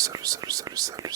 salut les amis.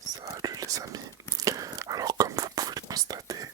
Salut les amis. Alors comme vous pouvez le constater,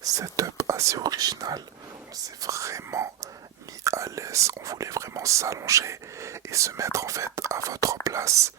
setup assez original. On s'est vraiment mis à l'aise. On voulait vraiment s'allonger et se mettre en fait à votre place.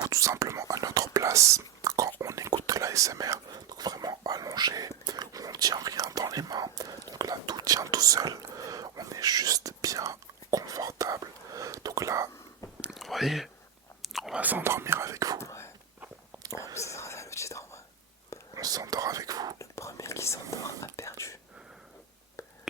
Ou tout simplement à notre place quand on écoute de l'ASMR. Donc vraiment allongé, on ne tient rien dans les mains. Donc là tout tient tout seul. On est juste bien confortable. Donc là, vous voyez, on va s'endormir avec vous. Ouais. Ça sera ça le titre en vrai. On s'endort avec vous. Le premier qui s'endort a perdu.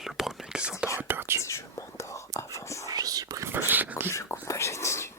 Le premier qui s'endort a perdu. Si je m'endors avant vous, je supprime ma chaîne. je coupe ma chaîne dessus.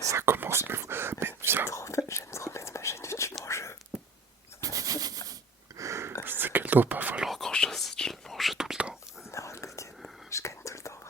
Ça commence, mais viens. J'aime trop mettre ma chaîne YouTube en jeu. C'est qu'elle doit pas falloir grand chose si tu la mets en jeu tout le temps. Non, t'inquiète, je gagne tout le temps.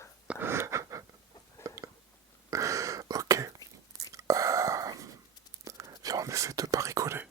Ok. Viens, on essaie de pas rigoler.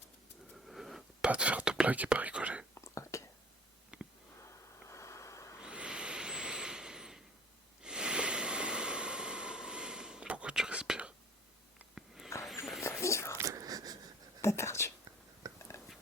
Pas de faire de blagues et pas rigoler. Ok. Pourquoi tu respires? Je peux pas vivre. T'as perdu.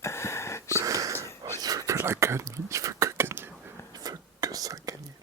Oh, il veut que la gagne. Il veut que gagner. Il veut que ça gagne.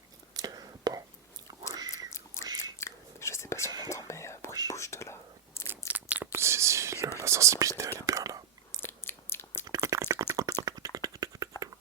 Bon. Je sais pas si on entend, mais bouge de là. Si, la sensibilité elle est bien là.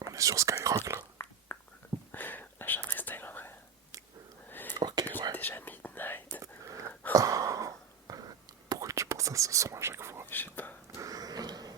On est sur Skyrock là. Là, j'ai un freestyle en vrai. Ok, Il ouais. est déjà midnight. Pourquoi tu penses à ce son à chaque fois? Je sais pas.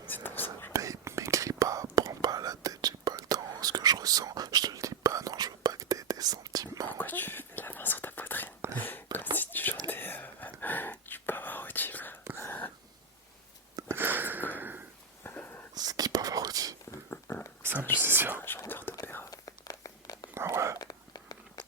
C'est ton ça. Babe, m'écris pas, prends pas la tête, j'ai pas le temps. Ce que je ressens, je te le dis pas, non, je veux pas que t'aies des sentiments. Pourquoi tu mets la main sur ta poitrine? Comme si tu chantais du Pavarotti, frère. C'est qui Pavarotti? C'est un musicien. Un chanteur d'opéra. Ah ouais.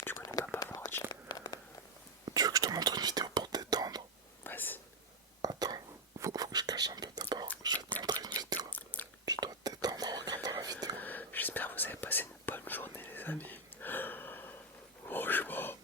Tu connais pas Pavarotti? Tu veux que je te montre une vidéo pour te détendre? Vas-y. Attends, faut que je cache un peu d'abord. Je vais te montrer une vidéo. Tu dois te détendre en regardant la vidéo. J'espère que vous avez passé une bonne journée, les amis. Franchement,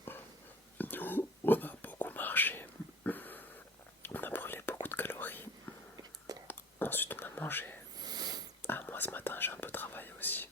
nous, on a beaucoup marché. On a brûlé beaucoup de calories. Ensuite, on a mangé. Ah, moi, ce matin, j'ai un peu travaillé aussi.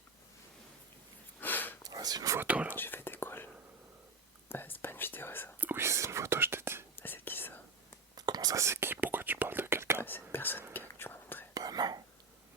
Ah, c'est une photo là. J'ai fait des calls. C'est pas une vidéo, ça. Oui, c'est une photo, je t'ai dit. C'est qui, ça? Comment ça, c'est qui? Pourquoi tu parles de quelqu'un? C'est une personne que tu m'as montré. Bah non.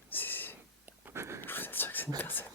Si. Je vous assure que c'est une personne.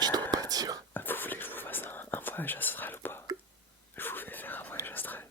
Tu dois pas dire. Vous voulez que je vous fasse un voyage astral ou pas? Je vous fais faire un voyage astral.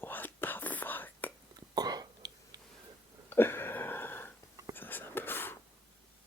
What the fuck? Quoi? Ça, c'est un peu fou.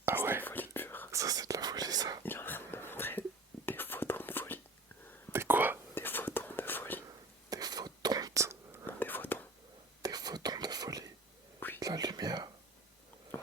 Ah ouais? C'est de folie pure. Ça, c'est de la folie, ça. Il est en train de me montrer des photons de folie. Des quoi? Des photons de folie. Des photontes. Non, des photons. Des photons de folie. Oui. De la lumière. Ouais.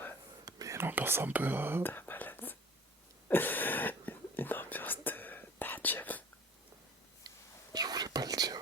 Mais il y a une ambiance un peu... T'as malade. Une ambiance de Jeff. Je voulais pas le dire.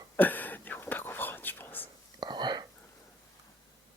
Ils vont pas comprendre, je pense. Ah ouais?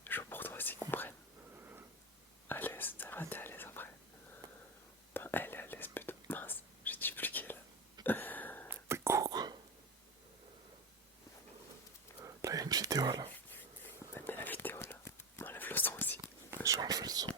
Je veux pour toi aussi qu'ils comprennent. À l'aise, ça va, t'es à l'aise après. Enfin, elle est à l'aise plutôt. Mince, j'ai dit plus qu'elle. Des coups, quoi. Là, il y a une vidéo, là. Mets la vidéo là. M'enlève le son aussi. J'ai enlevé le son.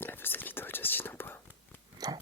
Elle a vu cette vidéo de Justin ou pas? Non.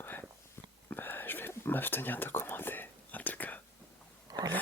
Ouais. Bah, je vais m'abstenir de commenter. En tout cas. Voilà.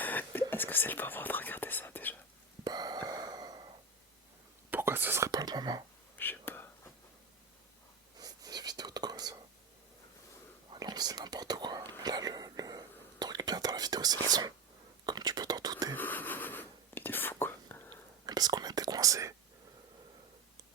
Est-ce que c'est le moment de regarder ça déjà? Pourquoi ce serait pas le moment? Je sais pas. C'est une vidéo de quoi, ça? Ah non, c'est n'importe quoi. Mais là, le truc bien dans la vidéo, c'est le son. Comme tu peux t'en douter. Il est fou quoi. Parce qu'on était coincés.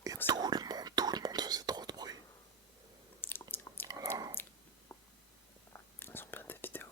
Et tout le monde faisait trop de bruit. Voilà. Elles sont bien des vidéos.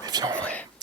Mais viens,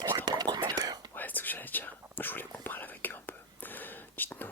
on répond aux commentaires. Ouais, c'est ce que j'allais dire. Je voulais qu'on parle avec eux un peu. Dites-nous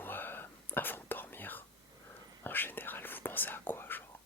pensais à quoi, genre?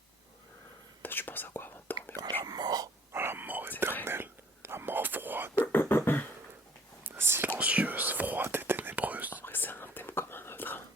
Toi, tu penses à quoi avant de dormir? À la mort éternelle, la mort froide, silencieuse, froide et ténébreuse. En vrai, c'est un thème comme un autre. Hein.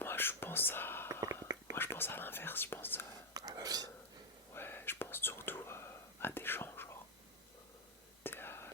Moi, je pense à l'inverse. Je pense À la vie. ouais, je pense surtout à des gens, genre.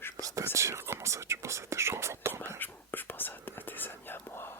Je pense à C'est-à-dire, comment ça, tu penses à tes gens avant de dormir? je pense à des amis à moi.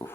Ou,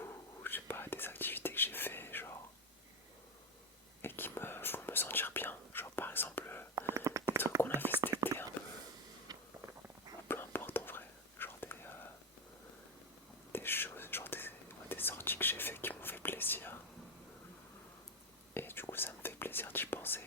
je sais pas, des activités que j'ai fait, genre. Et qui me font me sentir bien. Genre, par exemple, des trucs qu'on a fait cet été un peu. Peu importe en vrai. Genre des choses, genre des sorties que j'ai fait qui m'ont fait plaisir. Et du coup, ça me fait plaisir d'y penser.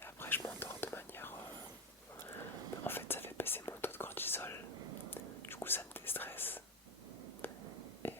Et après, je m'endors de manière. En fait, ça fait baisser mon taux de cortisol. Du coup, ça me déstresse. Et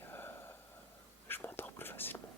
je m'endors plus facilement.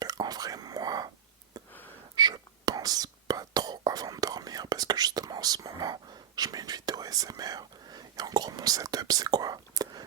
Ben, en vrai, moi, je pense pas trop avant de dormir parce que justement en ce moment, je mets une vidéo ASMR. Et en gros, mon setup, c'est quoi?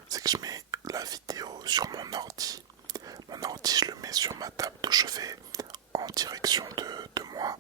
C'est que je mets la vidéo sur mon ordi. Mon ordi, je le mets sur ma table de chevet en direction de moi.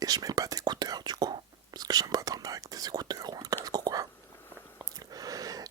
Et je mets pas d'écouteurs du coup. Parce que j'aime pas dormir avec des écouteurs ou un casque ou quoi.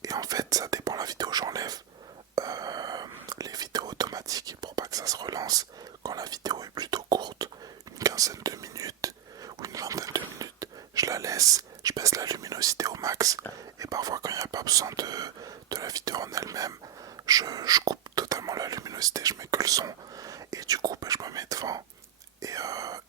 Et en fait, ça dépend de la vidéo, j'enlève les vidéos automatiques pour pas que ça se relance quand la vidéo est plutôt courte, une quinzaine de minutes ou une vingtaine de minutes. Je la laisse, je baisse la luminosité au max et parfois quand il n'y a pas besoin de la vidéo en elle-même, je coupe totalement la luminosité, je mets que le son et du coup je me mets devant et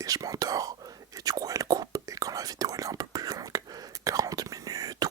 je m'endors et du coup elle coupe et quand la vidéo elle est un peu plus longue, 40 minutes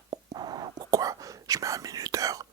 ou quoi, je mets un minuteur.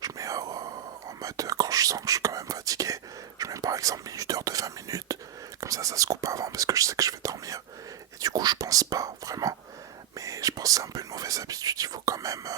Je mets en mode quand je sens que je suis quand même fatigué, je mets par exemple minuteur de 20 minutes, comme ça se coupe avant parce que je sais que je vais dormir. Et du coup je pense pas vraiment, mais je pense que c'est un peu une mauvaise habitude, il faut quand même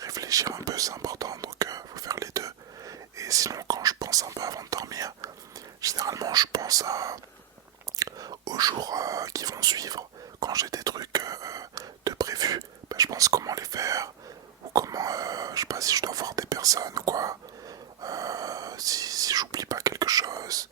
réfléchir un peu, c'est important, donc il faut faire les deux. Et sinon quand je pense un peu avant de dormir, généralement je pense aux jours qui vont suivre. Quand j'ai des trucs de prévus, ben, je pense comment les faire, ou comment, je sais pas si je dois voir des personnes ou quoi, si j'oublie pas quelque chose,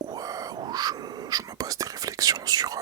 ou je me pose des réflexions sur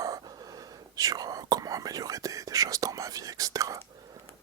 comment améliorer des choses dans ma vie, etc.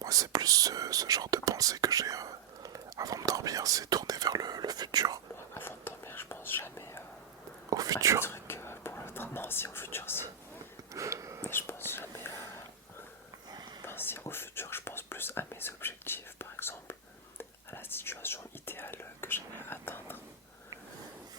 Moi, c'est plus ce genre de pensée que j'ai avant de dormir, c'est tourner vers le futur. Avant de dormir, je pense jamais Au futur. à des trucs pour le temps. Non, si, au futur, si. Mais je pense jamais Enfin, si, au futur, je pense plus à mes objectifs, par exemple, à la situation idéale que j'aimerais atteindre.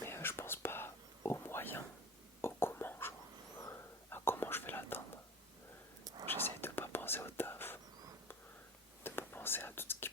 Mais je pense pas aux moyens, au comment, genre, à comment je vais l'atteindre. J'essaye de pas penser au taf, de pas penser à tout ce qui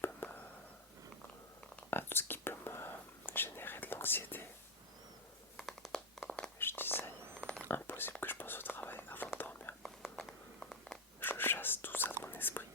peut me générer de l'anxiété. Je dis ça, impossible que je pense au travail avant de dormir. Je chasse tout ça de mon esprit.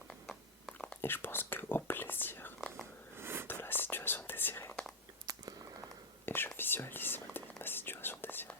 Et je pense qu'au plaisir de la situation désirée. Et je visualise ma situation désirée.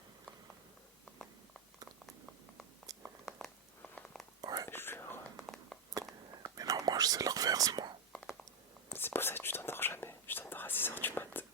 Ouais. Et je suis heureux. Mais non, moi, c'est l'inverse, moi. C'est pour ça que tu t'endors jamais. Tu t'endors à 6h du mat.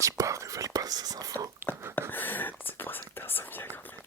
Dis pas, révèle pas ces infos. C'est pour ça que t'es insomniaque en fait.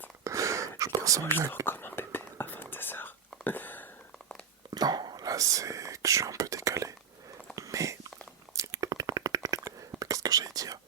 Je suis pas Moi je insomniaque. dors comme un bébé à 22h. Non, là, c'est que je suis un peu décalé. Mais qu'est-ce que j'allais dire?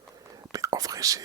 Mais en vrai, j'ai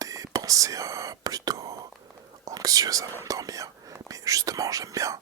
des pensées plutôt anxieuses avant de dormir. Mais justement, j'aime bien.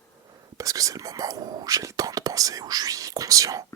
Parce que c'est le moment où j'ai le temps de penser, où je suis conscient.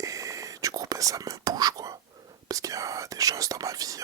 Et du coup, ben, ça me bouge, quoi. Parce qu'il y a des choses dans ma vie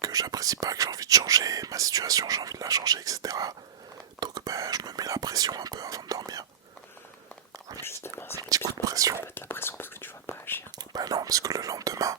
que j'apprécie pas, que j'ai envie de changer. Ma situation, j'ai envie de la changer, etc. Donc, ben, je me mets la pression un peu avant de dormir. Justement, c'est Un petit coup de pression. Tu vas mettre la pression parce que tu vas pas agir. Bah non, parce que le lendemain,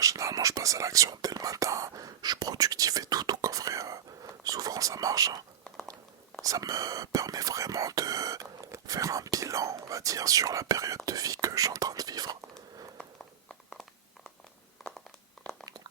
généralement je passe à l'action dès le matin, je suis productif et tout, donc en vrai, souvent ça marche. Hein. Ça me permet vraiment de faire un bilan, on va dire, sur la période de vie que je suis en train de vivre.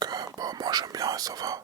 Donc, bah, moi j'aime bien et ça va.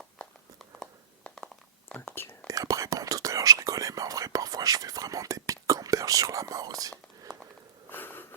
Ok. Et après, bon, tout à l'heure je rigolais, mais en vrai, parfois je fais vraiment des pics gamberges sur la mort aussi.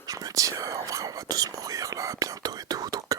Je me dis, en vrai, on va tous mourir là bientôt et tout, donc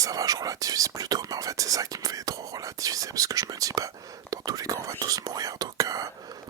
ça va, je relativise plutôt. Mais en fait, c'est ça qui me fait trop relativiser. Parce que je me dis, bah, dans tous les cas, on va tous mourir. Donc,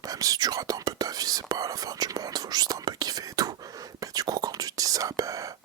même si tu rates un peu ta vie, c'est pas la fin du monde. Faut juste un peu kiffer et tout. Mais du coup, quand tu te dis ça, bah,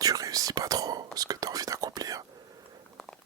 tu réussis pas trop ce que tu as envie d'accomplir.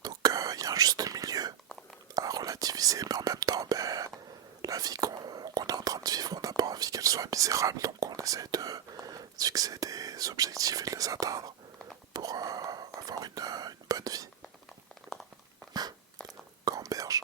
Donc, il y a un juste milieu à relativiser. Mais en même temps, bah, la vie qu'on est en train de vivre, on n'a pas envie qu'elle soit misérable. Donc, on essaie de fixer des objectifs et de les atteindre pour avoir une bonne vie. Gamberge.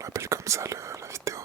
On appelle comme ça la vidéo.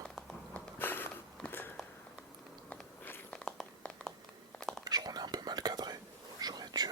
Je crois qu'on est un peu mal cadré. J'aurais dû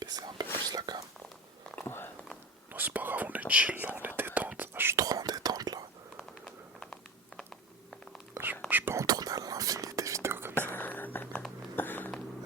baisser un peu plus la cam. Ouais. Non, c'est pas grave, on est chill là, on est détente. Je suis trop en détente là. Je peux en tourner à l'infini des vidéos comme ça.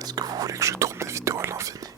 Est-ce que vous voulez que je tourne des vidéos à l'infini?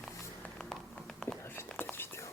L'infinité de vidéos.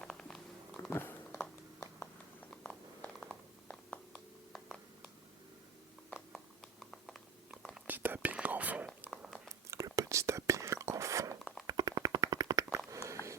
Petit tapping en fond. Le petit tapping en fond.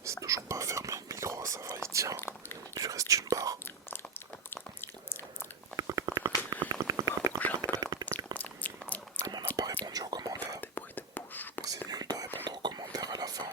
C'est toujours pas fermé le micro, ça va, il tient. Il lui reste une barre. On n'a pas répondu aux commentaires. Des bruits de bouche. C'est nul de répondre aux commentaires à la fin.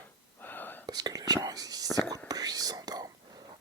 Parce que les gens, ils s'écoutent plus, ils s'endorment.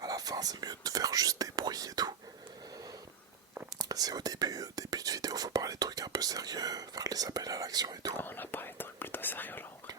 À la fin, c'est mieux de faire juste des bruits et tout. C'est au début de vidéo, faut parler de trucs un peu sérieux, faire les appels à l'action et tout. On a parlé de trucs plutôt sérieux là en vrai.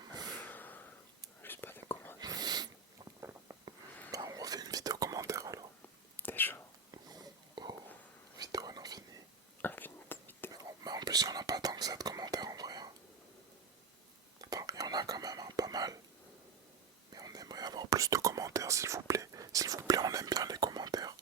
Juste pas des commentaires. Bah, on refait une vidéo commentaire alors. Déjà. Oh, vidéo à l'infini. Infinité de vidéos. Mais en plus, il n'y en a pas tant que ça de commentaires en vrai. Enfin, il y en a quand même, pas mal. Mais on aimerait avoir plus de commentaires, s'il vous plaît. S'il vous plaît, on aime bien les commentaires.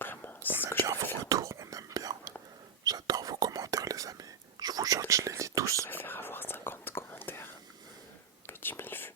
Vraiment, On aime bien vos retours, on aime bien. J'adore vos commentaires, les amis. Je vous jure que je les lis tous. Je préfère avoir 50 commentaires que 10 000 vues.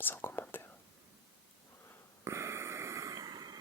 Sans commentaires.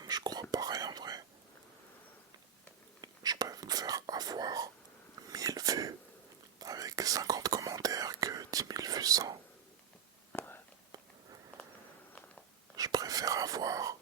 Je crois pareil en vrai. Je préfère avoir 1000 vues avec 50 commentaires que 10 000 vues sans. Je préfère avoir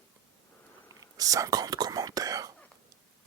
50 commentaires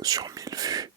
sur 1000 vues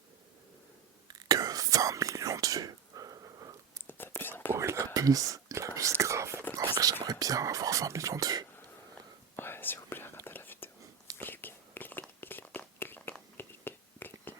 que 20 millions de vues. T'abuses un peu. Oh, il abuse grave. En vrai, j'aimerais bien avoir 20 millions de vues. Ouais, s'il vous plaît, regardez la vidéo. Cliquez, cliquez, cliquez, cliquez, cliquez, cliquez.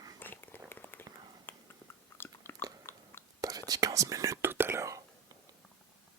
T'avais dit 15 minutes tout à l'heure.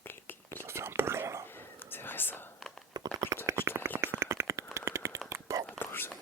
Cliquez. Ça fait un peu long là. C'est vrai ça. Je dois y aller, frère. Bon, Attends, je vais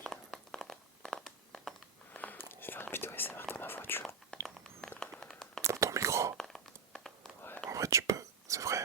faire une vidéo ASMR dans ma voiture. dans ton micro. Ouais. En vrai, tu peux. C'est vrai.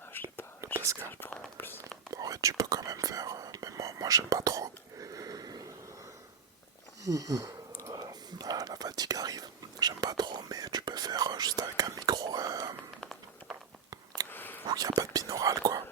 Ah, je l'ai pas. Le Je casque. le prends en plus. En vrai, tu peux quand même faire. Mais moi j'aime pas trop. Ah, la fatigue arrive. J'aime pas trop, mais tu peux faire juste avec un micro où il n'y a pas de binaural, quoi.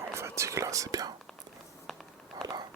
En fatigue, là, c'est bien. Voilà.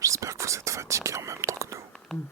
J'espère que vous êtes fatigués en même temps que nous.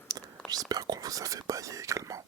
J'espère qu'on vous a fait bailler également.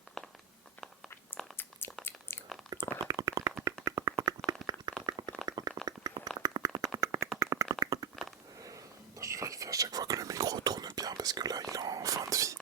Je vérifie à chaque fois que le micro tourne bien parce que là, il est en fin de vie.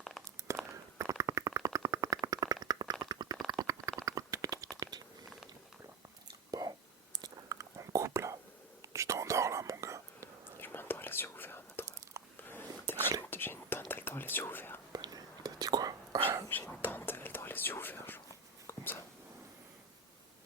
Bon, on coupe là. Tu t'endors là, mon gars. Je m'endors les yeux ouverts, notre. J'ai une tante, elle dort les yeux ouverts. Bonne nuit. T'as dit quoi? J'ai une tante, elle dort les yeux ouverts, genre. Comme ça.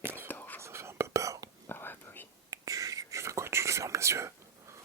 Et elle dort, genre. Ça fait un peu peur. Ah ouais, bah oui. Tu fais quoi? Tu lui fermes les yeux?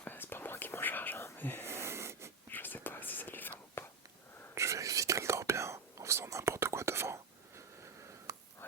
Ouais, c'est pas moi qui m'en charge, hein, mais. Je sais pas si ça lui ferme ou pas. Tu vérifies qu'elle dort bien en faisant n'importe quoi devant. Ouais.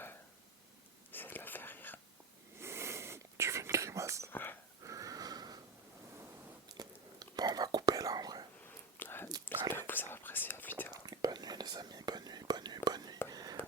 C'est de la faire rire. Tu fais une grimace. Bon, on va couper là en vrai. Ouais, j'espère que vous avez apprécié la vidéo. Bonne nuit les amis, bonne nuit, bonne nuit, bonne nuit.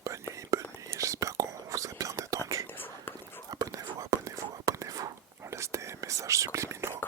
Bonne nuit, bonne nuit. J'espère qu'on vous a bien détendu. Abonnez-vous, abonnez-vous. Abonnez-vous, abonnez-vous, abonnez-vous. On laisse des messages subliminaux.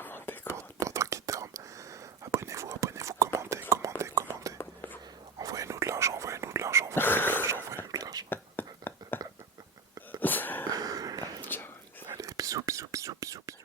bisous, bisous, bisous, bisous, bisous.